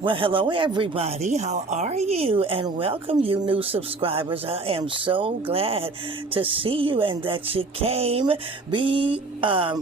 Well, hello everybody. How are you? And welcome you new subscribers. I am so glad to see you and that you came. Be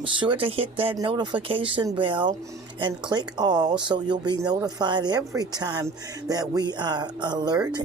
sure to hit that notification bell and click all so you'll be notified every time that we are alert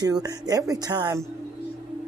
you every time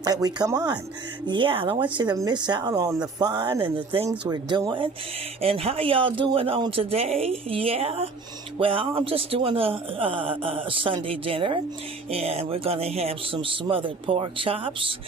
that we come on. Yeah, I don't want you to miss out on the fun and the things we're doing. And how y'all doing on today? Yeah, well, I'm just doing a Sunday dinner, and we're going to have some smothered pork chops,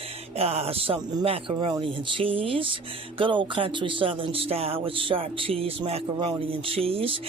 some macaroni and cheese, good old country southern style with sharp cheese, macaroni and cheese,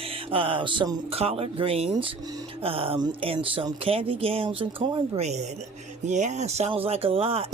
some collard greens, and some candy yams and cornbread. Yeah, sounds like a lot.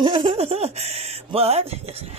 But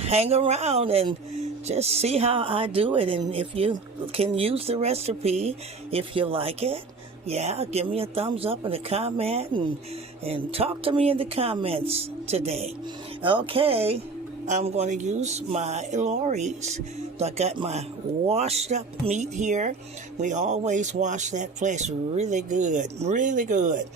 hang around and just see how I do it. And if you can use the recipe, if you like it, yeah, give me a thumbs up and a comment and talk to me in the comments today. Okay, I'm going to use my Lorry's. I got my washed up meat here. We always wash that flesh really good, really good.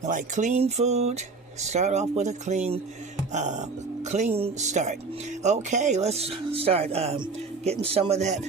Like clean food. Start off with a clean start. Okay, let's start getting some of that.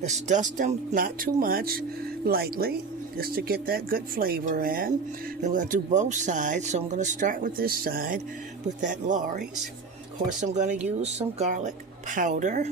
Just dust them, not too much, lightly, just to get that good flavor in. And we're going to do both sides, so I'm going to start with this side with that Lorry's. Of course, I'm going to use some garlic powder.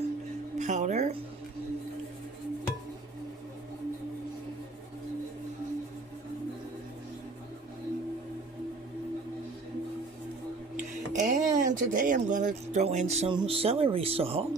And today I'm going to throw in some celery salt.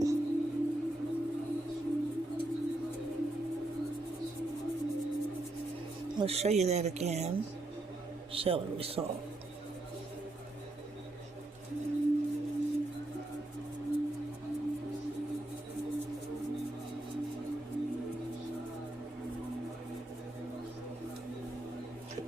I'll show you that again. Celery salt.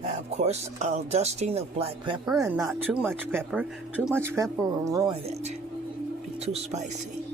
Of course, a dusting of black pepper and not too much pepper. Too much pepper will ruin it. Be too spicy.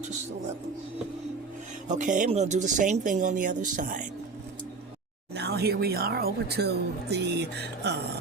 Just a little. Okay, I'm going to do the same thing on the other side. Now here we are over to the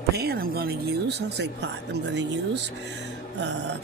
pan I'm going to use. I'll say pot I'm going to use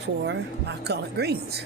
for my collard greens.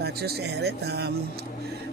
I just added. I'm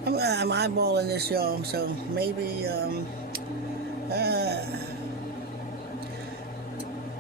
eyeballing this, y'all, so maybe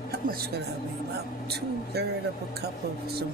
how much could I be? About 2/3 of a cup of some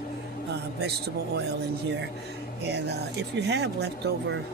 vegetable oil in here. And if you have leftover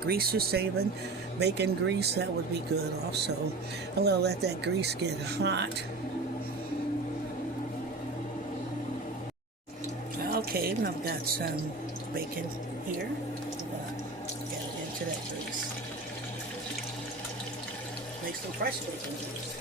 grease you're saving, bacon grease, that would be good also. I'm going to let that grease get hot. Okay, and I've got some bacon here. Get it into that grease. Make some fresh bacon grease.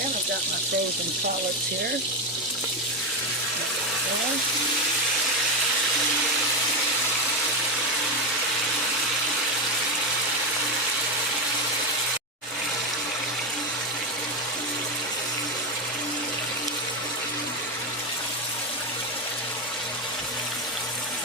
And I've got my frozen collards here.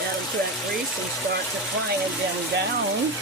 Add them to that grease and start to frying them down.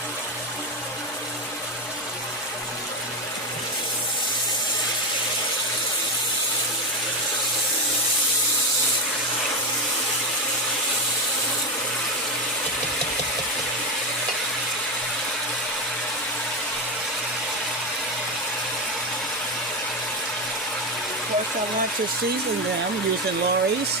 course, I want to season them using Lorry's.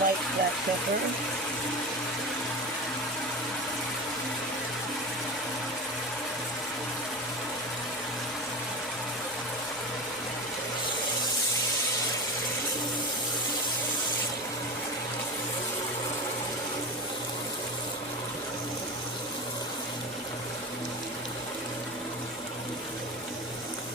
light black pepper.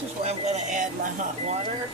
This is where I'm going to add my hot water.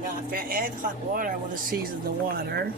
Now, after I add hot water, I want to season the water.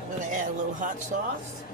I'm going to add a little hot sauce.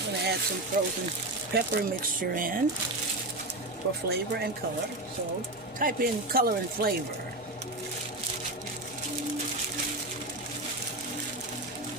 I'm going to add some frozen pepper mixture in for flavor and color. So type in color and flavor.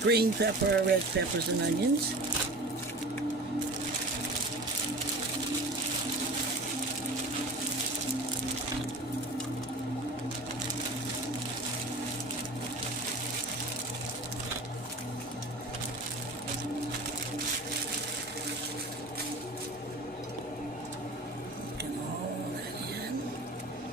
Green pepper, red peppers, and onions.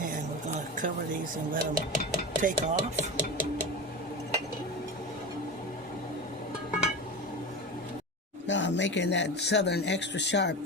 And we're going to cover these and let them take off. Now I'm making that Southern extra sharp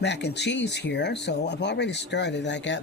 mac and cheese here. So I've already started. I got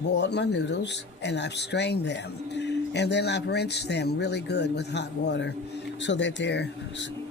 boiled my noodles and I've strained them. And then I've rinsed them really good with hot water so that they're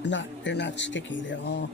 not sticky. They're all,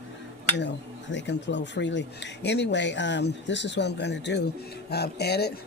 they can flow freely. Anyway, this is what I'm going to do. I've added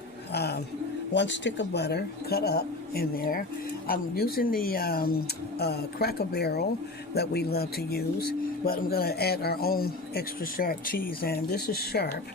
1 stick of butter cut up in there. I'm using the Cracker Barrel that we love to use, but I'm going to add our own extra sharp cheese in. This is sharp,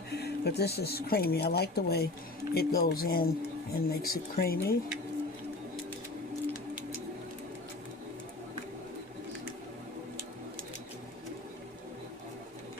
but this is creamy. I like the way it goes in and makes it creamy.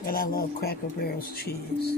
And I love Cracker Barrel's cheese.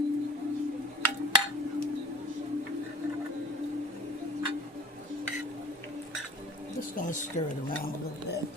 Just going to stir it around a little bit.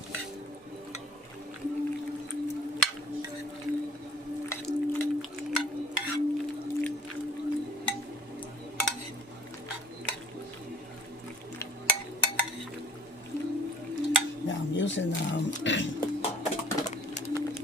Now I'm using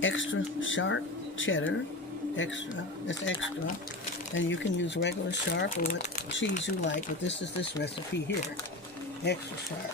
extra sharp cheddar. It's extra. And you can use regular sharp or what cheese you like, but this is this recipe here. Extra sharp.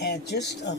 Add just a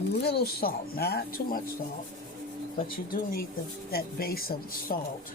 little salt, not too much salt, but you do need that base of salt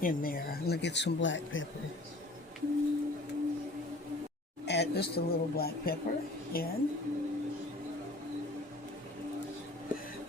in there. I'm going to get some black pepper. Add just a little black pepper in.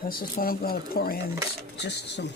This is what I'm going to pour in, just some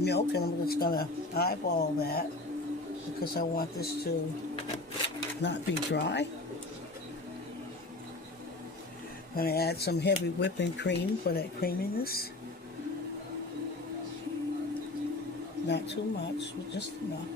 milk, and I'm just going to eyeball that because I want this to not be dry. I'm going to add some heavy whipping cream for that creaminess. Not too much, just enough.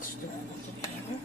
Stir them together.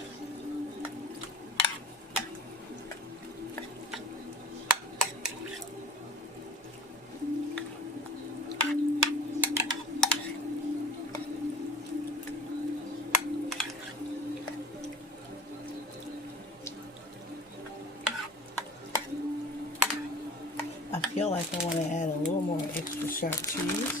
I feel like I want to add a little more extra sharp cheese.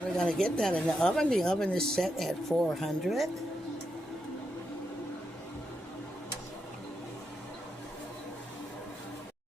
We're going to get that in the oven. The oven is set at 400.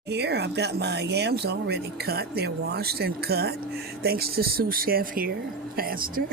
Here, I've got my yams already cut. They're washed and cut. Thanks to sous chef here, Pastor.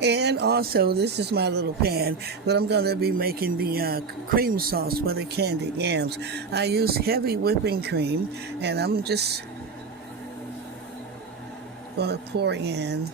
And also, this is my little pan, but I'm going to be making the cream sauce for the candied yams. I use heavy whipping cream, and I'm just going to pour in.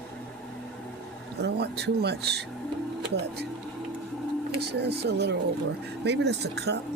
I don't want too much, but this is a little over. Maybe that's a cup. I'm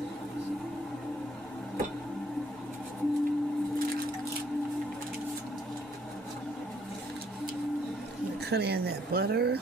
going to cut in that butter.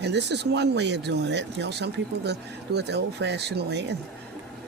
And this is one way of doing it. You know, some people do it the old-fashioned way and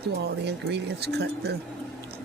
do all the ingredients, cut the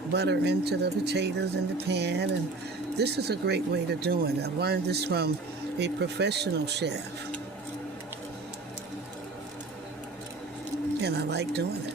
butter into the potatoes in the pan, and this is a great way to do it. I learned this from a professional chef, and I like doing it.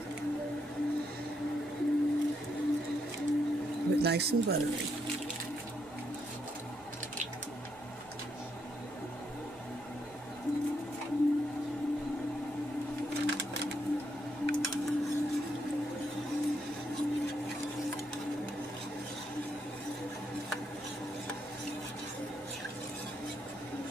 But nice and buttery.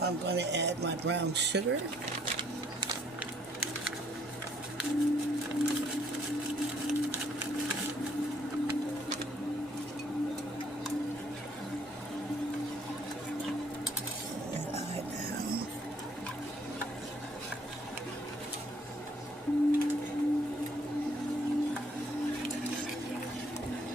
I'm going to add my brown sugar.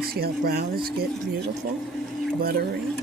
See how brown it's getting, beautiful, buttery.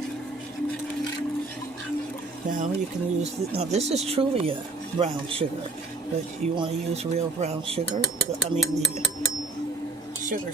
Now you can use, now this is truly a brown sugar, but you want to use real brown sugar, I mean the sugar.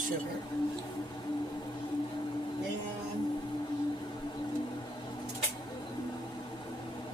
And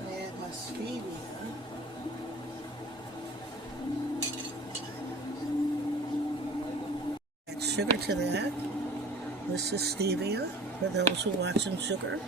add my stevia. Add sugar to that. This is stevia for those who watch some sugar.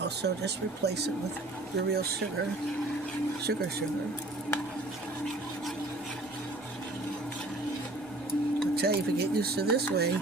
Also, just replace it with the real sugar. Sugar. I'll tell you, if you get used to this way,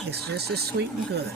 it's just as sweet and good.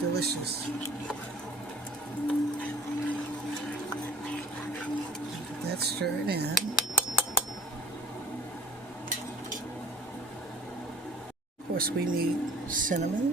Delicious. Let's stir it in. Of course, we need cinnamon.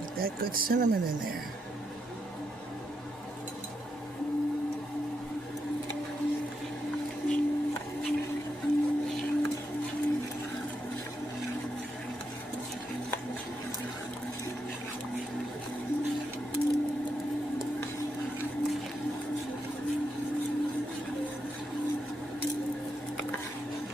Get that good cinnamon in there.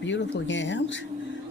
beautiful yams.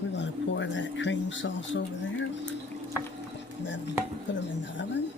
We're going to pour that cream sauce over there. And then put them in the oven.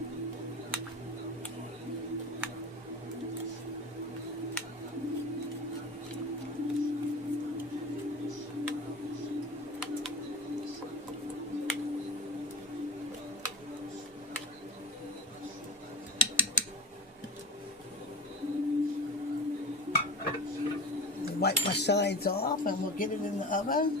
Wipe my sides off and we'll get it in the oven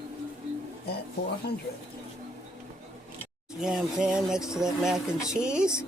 at 400. Yam pan next to that mac and cheese,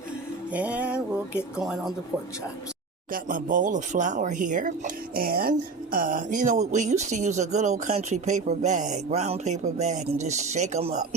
and we'll get going on the pork chops. Got my bowl of flour here, and you know, we used to use a good old country paper bag, brown paper bag, and just shake them up.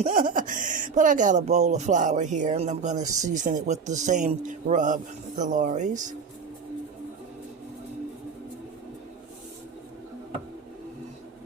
But I got a bowl of flour here, and I'm going to season it with the same rub, the Lorry's.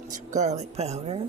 Some garlic powder.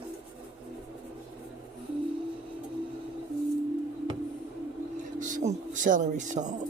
Some celery salt.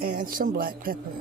And some black pepper.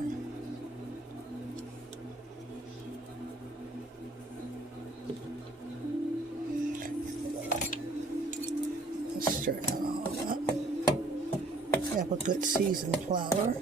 Stir that all up. Have a good seasoned flour.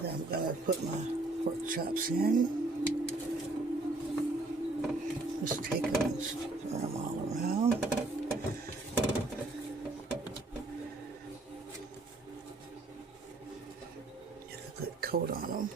Then I'm going to put my pork chops in. Just take them and stir them all around. Good coat on them.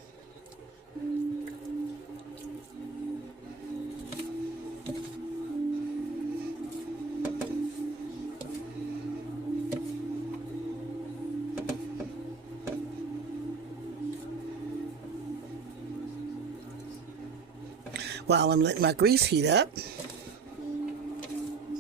While I'm letting my grease heat up,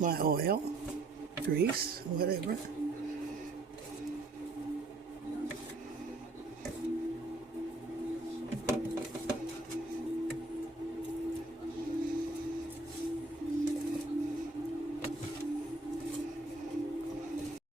my oil, grease, whatever.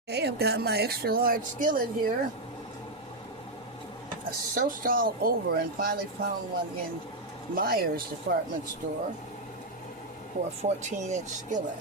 Okay, I've got my extra large skillet here. I searched all over and finally found one in Meijer's department store for a 14-inch skillet.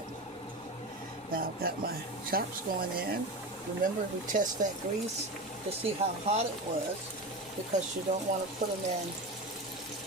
Now I've got my chops going in. Remember, we test that grease to see how hot it was, because you don't want to put them in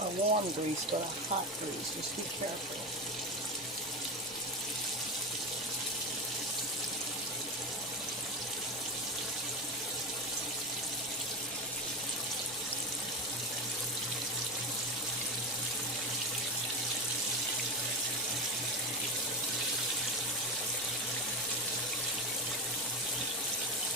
a warm grease but a hot grease. Just be careful.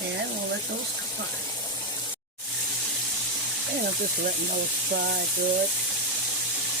And we'll let those fry. And I'm just letting those fry good,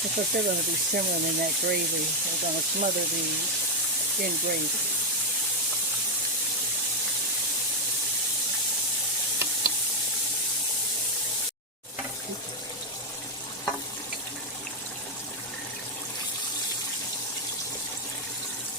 because they're going to be simmering in that gravy. We're going to smother these in gravy.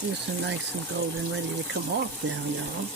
These are nice and golden, ready to come off now, y'all.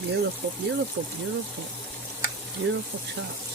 Beautiful, beautiful, beautiful, beautiful chops.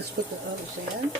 Let's put the others in.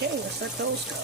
Okay, let's let those go.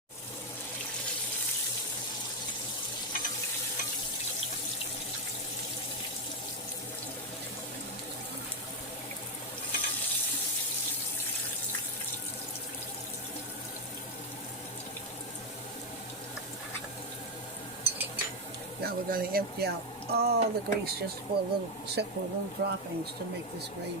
Now we're going to empty out all the grease just for a little, except for little droppings to make this gravy.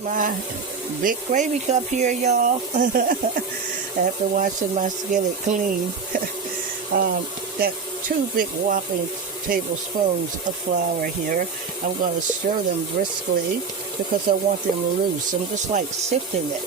My big gravy cup here, y'all. After washing my skillet clean. Got 2 big whopping tablespoons of flour here. I'm going to stir them briskly because I want them loose. I'm just like sifting it.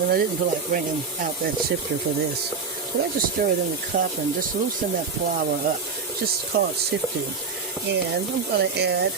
And I didn't feel like bringing out that sifter for this. But I just stir it in the cup and just loosen that flour up. Just call it sifting. And I'm going to add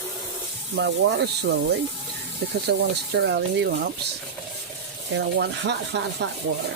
my water slowly because I want to stir out any lumps. And I want hot, hot, hot water.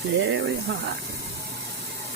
Very hot.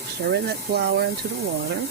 Stir in that flour into the water.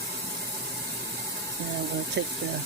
And I'm going to take the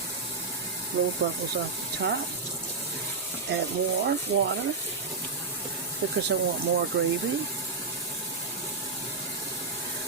little bubbles off the top. Add more water because I want more gravy.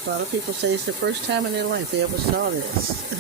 A lot of people say it's the first time in their life they ever saw this.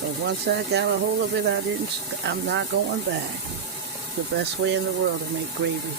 But once I got a hold of it, I'm not going back. The best way in the world to make gravy.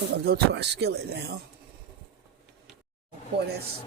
We're going to go to our skillet now. Pour this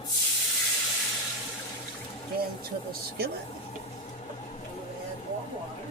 into the skillet. I'm going to add more water.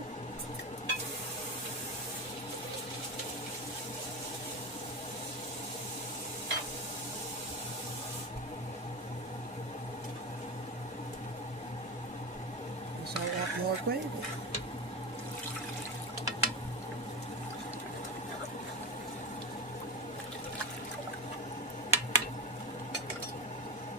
So I want more gravy.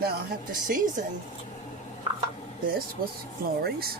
Now I'll have to season this with Lori's.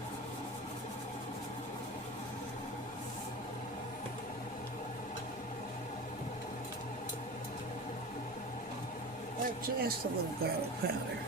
Like just a little garlic powder.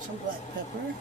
Some black pepper.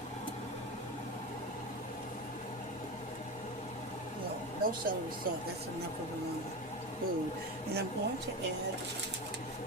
No celery salt, that's enough of it on the food. And I'm going to add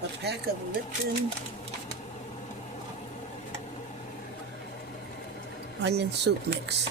a pack of Lipton onion soup mix.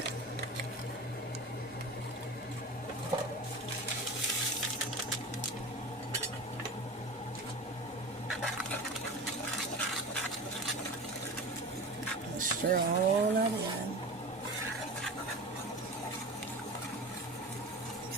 Stir all that in.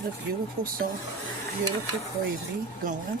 Get a beautiful gravy going.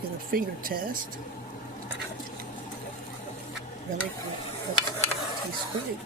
Get a finger test. Really good. That tastes great.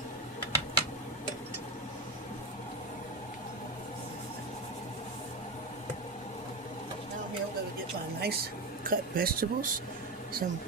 I'm going to get my nice cut vegetables, some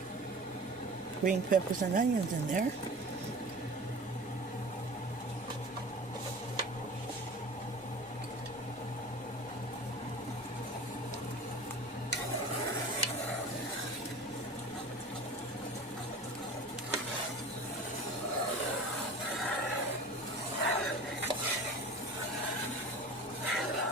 green peppers and onions in there.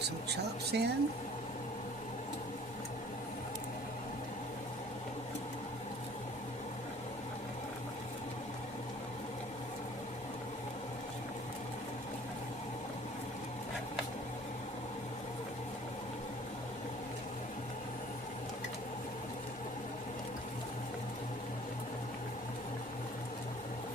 Some chops in.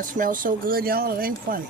That smells so good, y'all, it ain't funny.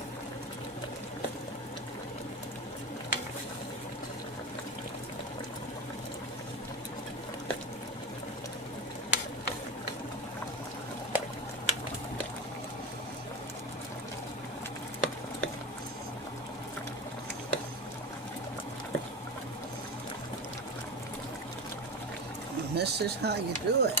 And this is how you do it.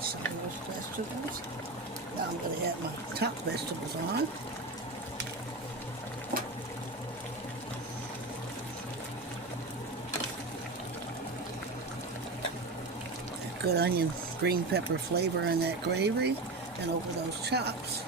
Some of those vegetables. Now I'm going to add my top vegetables on. Good onion, green pepper flavor in that gravy and over those chops.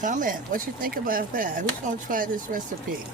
Comment what you think about that. Who's going to try this recipe? Isn't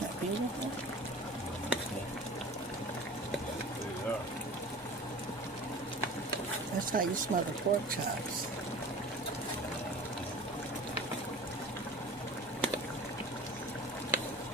that beautiful? That's how you smother pork chops.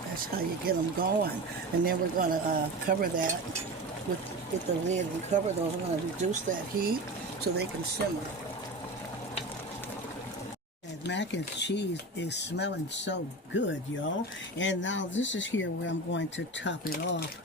That's how you get them going. And then we're going to cover that with the lid and cover those. We're going to reduce that heat so they can simmer. That mac and cheese is smelling so good, y'all. And now this is here where I'm going to top it off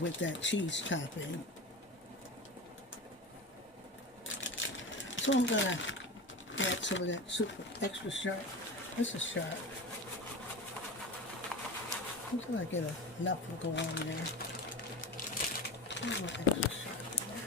with that cheese topping. So I'm going to add some of that super extra sharp. This is sharp. I'm going to get enough to go on there. A little extra sharp in there.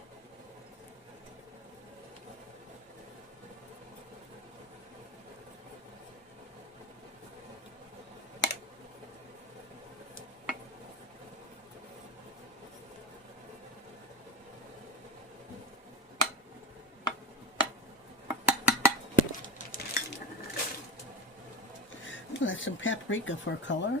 That's some paprika for color.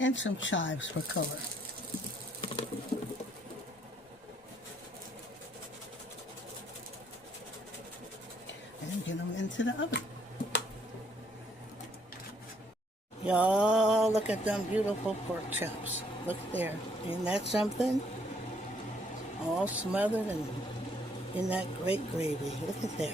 And some chives for color. And get them into the oven. Y'all, look at them beautiful pork chops. Look there. Isn't that something? All smothered and in that great gravy. Look at there.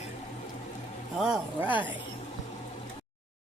All right.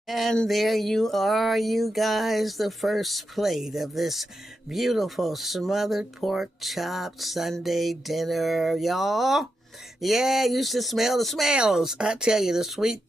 And there you are, you guys, the first plate of this beautiful smothered pork chop Sunday dinner, y'all. Yeah, you should smell the smells. I tell you, the sweet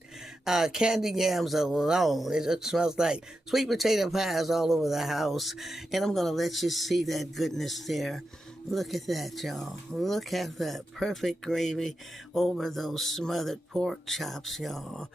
candy yams alone. It smells like sweet potato pies all over the house. And I'm going to let you see that goodness there. Look at that, y'all. Look at that perfect gravy over those smothered pork chops, y'all.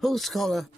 Who's gonna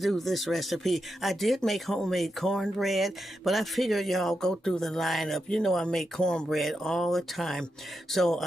do this recipe? I did make homemade cornbread, but I figured y'all go through the lineup. You know I make cornbread all the time. So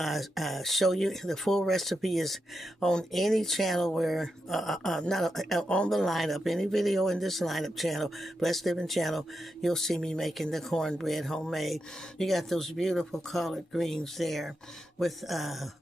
show you the full recipe is on any channel where, not on the lineup, any video in this lineup channel, Blessed Living channel, you'll see me making the cornbread homemade. You got those beautiful collard greens there with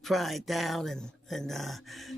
fried down and and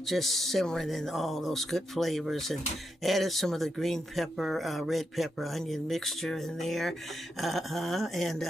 just simmering in all those good flavors, and added some of the green pepper, red pepper, onion mixture in there. And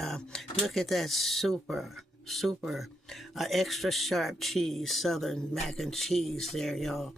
look at that super extra sharp cheese, southern mac and cheese there, y'all.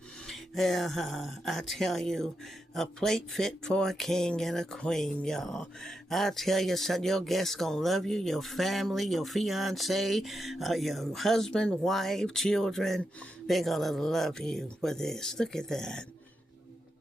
I tell you, a plate fit for a king and a queen, y'all. I tell you, son, your guests gonna love you, your family, your fiance, your husband, wife, children. They're gonna love you for this. Look at that.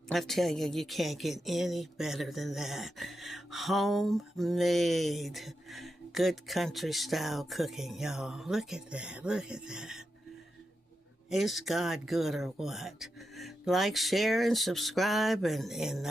I tell you, you can't get any better than that. Homemade, good country style cooking, y'all. Look at that. Look at that. Is God good or what? Like, share, and subscribe, and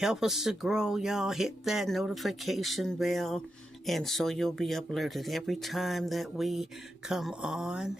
help us to grow, y'all. Hit that notification bell, and so you'll be alerted every time that we come on.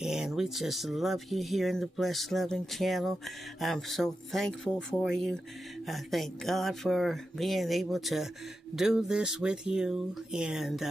And we just love you here in the Blessed Loving channel. I'm so thankful for you. I thank God for being able to do this with you, and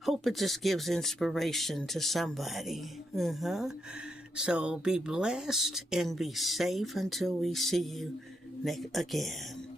hope it just gives inspiration to somebody. So be blessed and be safe until we see you again.